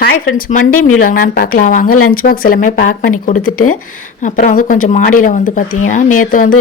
Hi friends, Monday meal வாங்கினான்னு பார்க்கலாம் வாங்க. Lunch box எல்லாமே பேக் பண்ணி கொடுத்துட்டு அப்புறம் வந்து கொஞ்சம் மாடியில் வந்து பார்த்திங்கன்னா நேற்று வந்து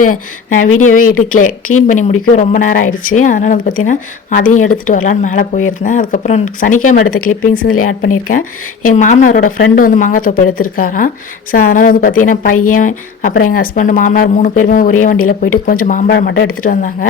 நான் வீடியோவே எடுக்கல, க்ளீன் பண்ணி முடிக்க ரொம்ப நேரம் ஆயிடுச்சு. அதனால் வந்து பார்த்திங்கன்னா அதையும் எடுத்துகிட்டு வரலான்னு மேலே போயிருந்தேன். அதுக்கப்புறம் சனிக்கிழமை எடுத்த கிளிப்பிங்ஸ் இதில் ஆட் பண்ணியிருக்கேன். எங்கள் மாமனாரோட ஃப்ரெண்டு வந்து மாங்காத்தோப்பு எடுத்திருக்காராம். ஸோ அதனால் வந்து பார்த்திங்கன்னா பையன் அப்புறம் எங்கள் ஹஸ்பண்டு மாமனார் 3 பேருமே ஒரே வண்டியில் போயிட்டு கொஞ்சம் மாம்பழம் மட்டும் எடுத்துகிட்டு வந்தாங்க.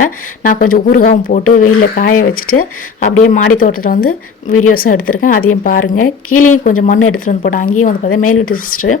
நான் கொஞ்சம் ஊறுகாவும் போட்டு வெயிலில் காய வச்சுட்டு அப்படியே மாடி தோட்டத்தில் வந்து வீடியோஸும் எடுத்திருக்கேன், அதையும் பாருங்கள். கீழேயும் கொஞ்சம் மண் எடுத்துகிட்டு வந்து போட்டேன். அங்கேயும் வந்து பார்த்தா மேல் வீட்டு சிஸ்டர்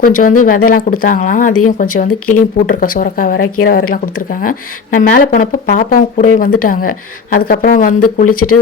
கொஞ்சம் வந்து விதையெல்லாம் கொடுத்தாங்களாம். அதையும் கொஞ்சம் வந்து கீழேயும் போட்டிருக்கேன். சுரக்காய் வர கீரை வரையெல்லாம் கொடுத்துருக்காங்க. நான் மேலே போனப்போ பாப்பாவும் கூடவே வந்துட்டாங்க. அதுக்கப்புறம் வந்து குளிச்சுட்டு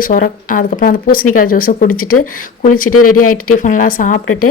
அதுக்கப்புறம் அந்த பூசணிக்காய் ஜூஸும் குளிச்சுட்டு ரெடி ஆகிட்டு டிஃபன்லாம் சாப்பிட்டுட்டு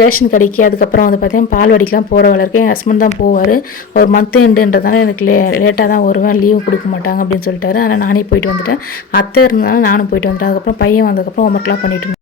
ரேஷன் கடைக்கு அதுக்கப்புறம் வந்து பார்த்தீங்கன்னா பால் வடிக்கலாம் போகிற வேலை இருக்குது. என் ஹஸ்பண்ட் தான் போவார். ஒரு மந்த் எண்டுன்றதால எனக்கு லேட்டாக தான் வருவேன், லீவு கொடுக்க மாட்டாங்க அப்படின்னு சொல்லிட்டாரு. ஆனால் நானே போயிட்டு வந்துட்டேன். அத்தை இருந்தாலும் நானும் போயிட்டு வந்துட்டேன். அதுக்கப்புறம் பையன் வந்ததுக்கப்புறம் ஹோம்ஒர்க்லாம் பண்ணிட்டு